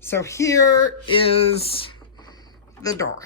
So here is the door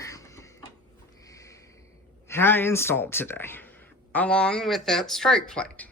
that I installed today, along with that strike plate.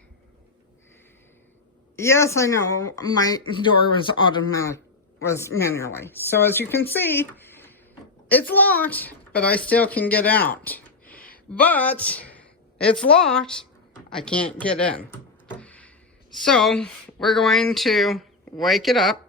Yes, I know my door was manually. So as you can see, it's locked, but I still can get out. But it's locked, I can't get in. So we're going to wake it up.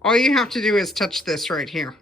All you have to do is touch this right here.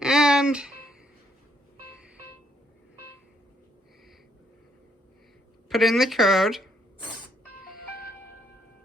And put in the code.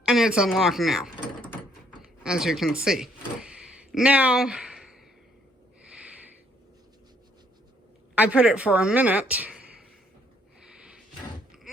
And it's unlocked now, as you can see. Now, I put it for a minute.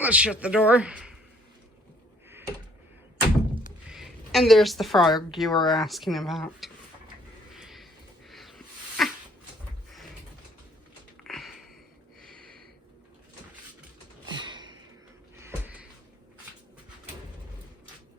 Let's shut the door. And there's the frog you were asking about.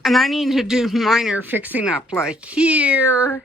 And I need to do minor fixing up, like here,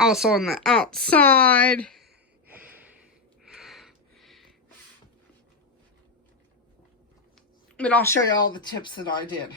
also on the outside. But I'll show you all the tips that I did.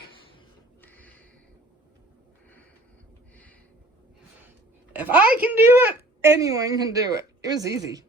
If I can do it, anyone can do it. It was easy.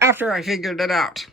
After I figured it out.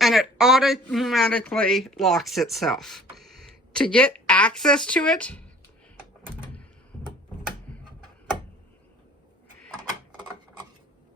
And it automatically locks itself. To get access to it,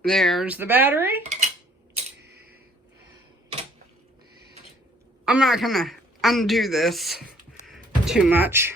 there's the battery. I'm not gonna undo this too much.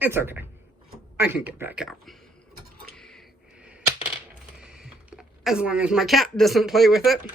It's okay. I can get back out. As long as my cat doesn't play with it.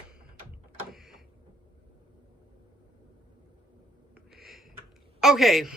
Okay.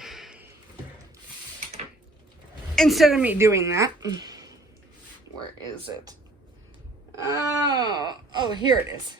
Instead of me doing that, where is it? Oh, here it is.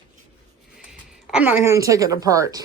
I'm not going to take it apart.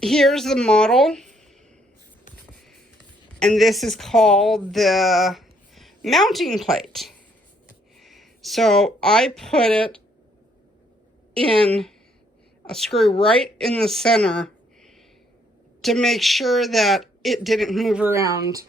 Here's the model. And this is called the mounting plate. So I put it in a screw right in the center to make sure that it didn't move around.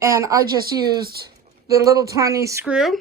And I just used the little tiny screw.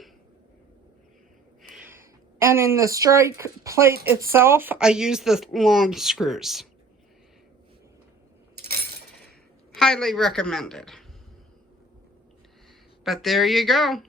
And in the strike plate itself, I used the long screws. Highly recommended. But there you go.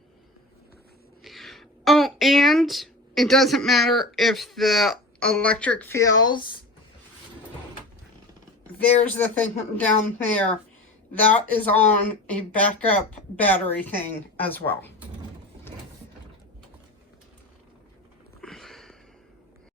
Oh, and it doesn't matter if the electric fails. There's the thing down there. That is on a backup battery thing as well.